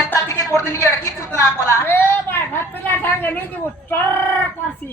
এতা থেকে করতে নিয়ে কি তুই না বলা এ ভাই ভাতলা সঙ্গে নিয়ে দিব করছি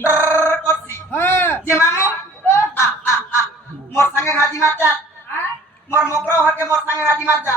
করছি হ্যাঁ যে মামু মোর সঙ্গে হাজি মারজা মোর মকরো হকে মোর সঙ্গে হাজি মারজা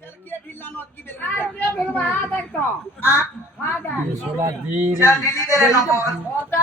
চল কি ঢিলা নত কি বেল আই কে বলবা দেখ তো আ হাদা সোলা ধীরে চল দিলি দে রে নম্বর ওটা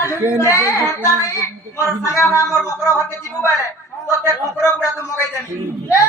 এ হেতা নাই মোর সঙ্গে হা মোর মকরো হকে জিবু বারে তোতে মকরো গুড়া তো মগাই দেনি এ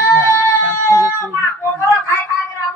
মা কোমর খাই খাই রে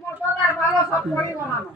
মোর দাদার ভালো সব করি বানানো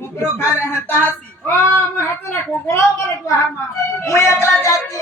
মকরো খায় হেতা হাসি ও মো হাতে কোমর করে তো হামা মুই একলা যাচ্ছি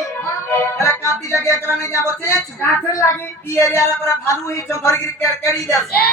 এলা কাতি লাগে একলা নাই যাব চেয়েছু কাছে লাগি ই এরিয়ার পরে ভালু হি চঙ্গরি ক্রিকেট কেড়ি দাস এ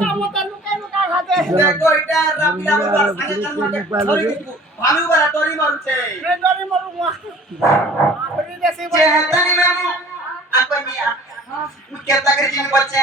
বাবু তা লুকা লুকা খাতে দেখো এটা রাপিলা বাবা সঙ্গে কান মাকে ধরি দিবু ভালু বালা তরি মারুছে এ ডরি মরু মা আপনি দেশে যে হেতানি মামু আকই মিয়া কেতা করে জিমি বলছে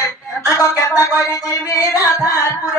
আকো কেতা কইরে জিমি রাধারপুর